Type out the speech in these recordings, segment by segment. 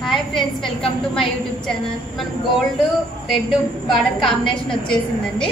Hi friends, welcome to my YouTube channel. మనకు gold red border combination వచ్చేసిందండి.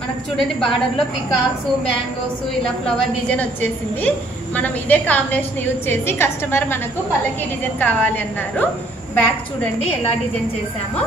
మనకు చూడండి, బార్డర్లో పికాక్స్, మ్యాంగోస్, ఇలా ఫ్లవర్ డిజైన్ వచ్చేసింది. మనం ఇదే కాంబినేషన్ యూజ్ చేసి కస్టమర్ మనకు పల్లకి డిజైన్ కావాలి అన్నారు. బ్యాక్ చూడండి ఎలా డిజైన్ చేసామో.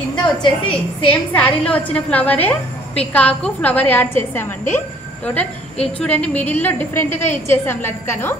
కింద వచ్చేసి సేమ్ శారీలో వచ్చిన ఫ్లవరే పికాకు ఫ్లవర్ యాడ్ చేసామండి. టోటల్ ఇది చూడండి, మిడిల్లో డిఫరెంట్గా ఇచ్చేసాం లట్కను.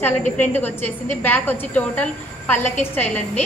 చాలా డిఫరెంట్గా వచ్చేసింది. బ్యాక్ వచ్చి టోటల్ పల్లకి స్టైల్ అండి.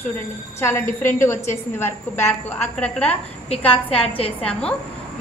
చూడండి చాలా డిఫరెంట్గా వచ్చేసింది వర్క్. బ్యాక్ అక్కడక్కడ పికాక్స్ యాడ్ చేసాము.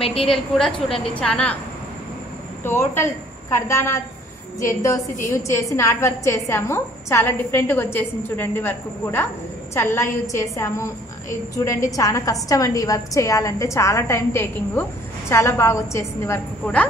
మెటీరియల్ కూడా చూడండి, చాలా టోటల్ కర్దానా జెద్దోసి యూజ్ చేసి నాట్ వర్క్ చేసాము. చాలా డిఫరెంట్గా వచ్చేసింది చూడండి. వర్క్ కూడా చల్లా యూజ్ చేసాము. చూడండి చాలా కష్టం అండి ఈ వర్క్ చేయాలంటే, చాలా టైం టేకింగ్. చాలా బాగా వచ్చేసింది వర్క్ కూడా,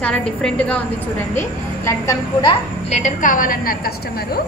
చాలా డిఫరెంట్గా ఉంది చూడండి. లట్కన్ కూడా లెటర్ కావాలన్నారు కస్టమరు,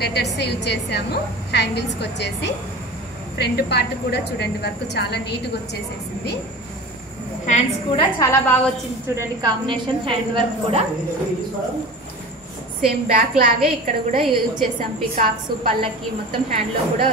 లెటర్స్ యూజ్ చేసాము. హ్యాంగిల్స్కి వచ్చేసి ఫ్రంట్ పార్ట్ కూడా చూడండి వర్క్ చాలా నీట్గా వచ్చేసేసింది. హ్యాండ్స్ కూడా చాలా బాగా వచ్చింది చూడండి కాంబినేషన్. హ్యాండ్ వర్క్ కూడా సేమ్ బ్యాక్ లాగే ఇక్కడ కూడా యూజ్ చేసాం. పికాక్స్, పల్లకి మొత్తం హ్యాండ్లో కూడా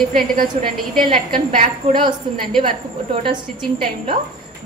డిఫరెంట్గా చూడండి. ఇదే లట్కన్ బ్యాక్ కూడా వస్తుందండి వర్క్. టోటల్ స్టిచ్చింగ్ టైంలో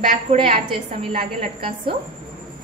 బ్యాక్ కూడా యాడ్ చేస్తాం ఇలాగే లట్కన్స్.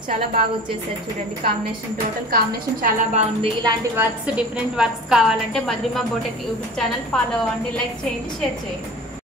చాలా బాగా వచ్చేసారు చూడండి కాంబినేషన్. టోటల్ కాంబినేషన్ చాలా బాగుంది. ఇలాంటి వర్క్స్, డిఫరెంట్ వర్క్స్ కావాలంటే మధురిమ బొటిక్ యూట్యూబ్ ఛానల్ ఫాలో అవ్వండి, లైక్ చేయండి, షేర్ చేయండి.